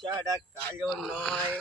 ছাড়া কালো নয়,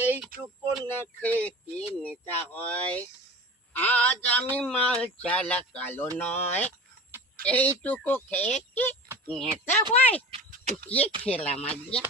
এইটুকু না খেয়ে কি নেতা হয়। আজ আমি মাল ছাড়া কালো নয়, এইটুকু খেয়ে কি নেতা হয়। কি খেলাম আজকে?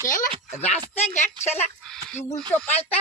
খেলা রাস্তাঘাট ছেলা কি উল্টো পাল্টা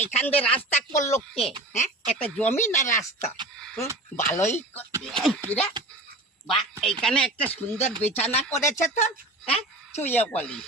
এইখান দিয়ে রাস্তা করলো কে? হ্যাঁ, একটা জমি না রাস্তা? ভালোই কিরা বা এইখানে একটা সুন্দর বিছানা করেছে তো। হ্যাঁ, শুয়ে বলি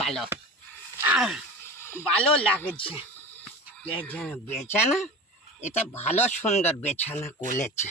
ভালো ভালো লাগছে। বেছানা এটা ভালো সুন্দর বেছানা করেছে।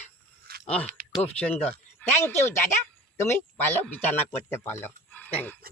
খুব সুন্দর। থ্যাংক ইউ দাদা, তুমি ভালো বিছানা করতে পারো। Thank you.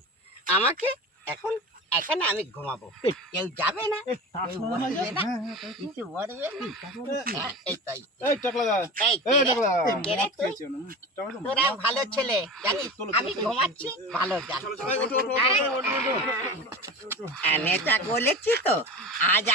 আমাকে এখন এখানে আমি ঘুমাবো, কেউ যাবে না, কেউ বলবে না, কিছু বলবে না। তোরা ভালো ছেলে জানিস, আমি ঘুমাচ্ছি ভালো জানি। নেতা বলেছি তো, আজ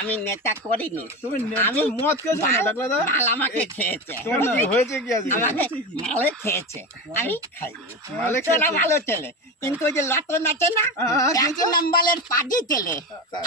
আমি নেতা করিনি। আমি মদ খেয়েছো না টাকলা দা? মাল আমাকে খেয়েছে, হয়েছে কি আজকে? আমাকে মালে খেয়েছে, আমি খাইনি। মালে তোরা খেয়েছে? ভালো ছেলে, কিন্তু ওই যে লটন আছে না, এক নম্বরের পাজি ছেলে,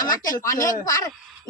আমাকে অনেকবার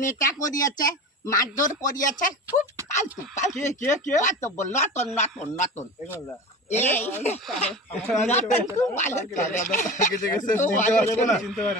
নেতা করিয়েছে, মারধর করিয়েছে। খুব ফালতু ফালতু বাস্তব। লটন নটন নটন এই লটন খুব ভালো ছেলে।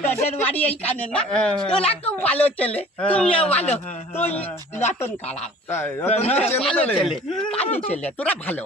তোদের বাড়ি এইখানে না, তোরা খুব ভালো ছেলে, তুমিও ভালো। তুই লটন খারাপ, ভালো ছেলে, কাজী ছেলে, তোরা ভালো।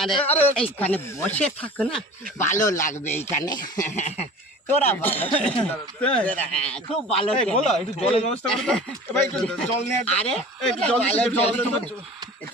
আরে এইখানে বসে থাক না, ভালো লাগবে এইখানে। তোরা ভালো, খুব ভালো। আরে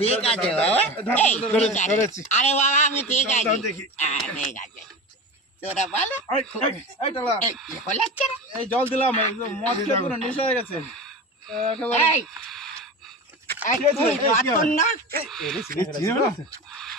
ঠিক আছে বাবা, আরে বাবা আমি ঠিক আছে, ঠিক আছে। তোরা ভালো এই জল দিলাম, মদ খেয়ে পুরো নেশা হয়ে গেছে।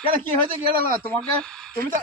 কেন কি হয়েছে কি তোমাকে? তুমি তো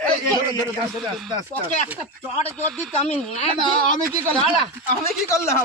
আমি কি করলাম? আমি কি করলাম?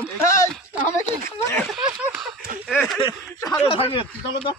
চলো তো।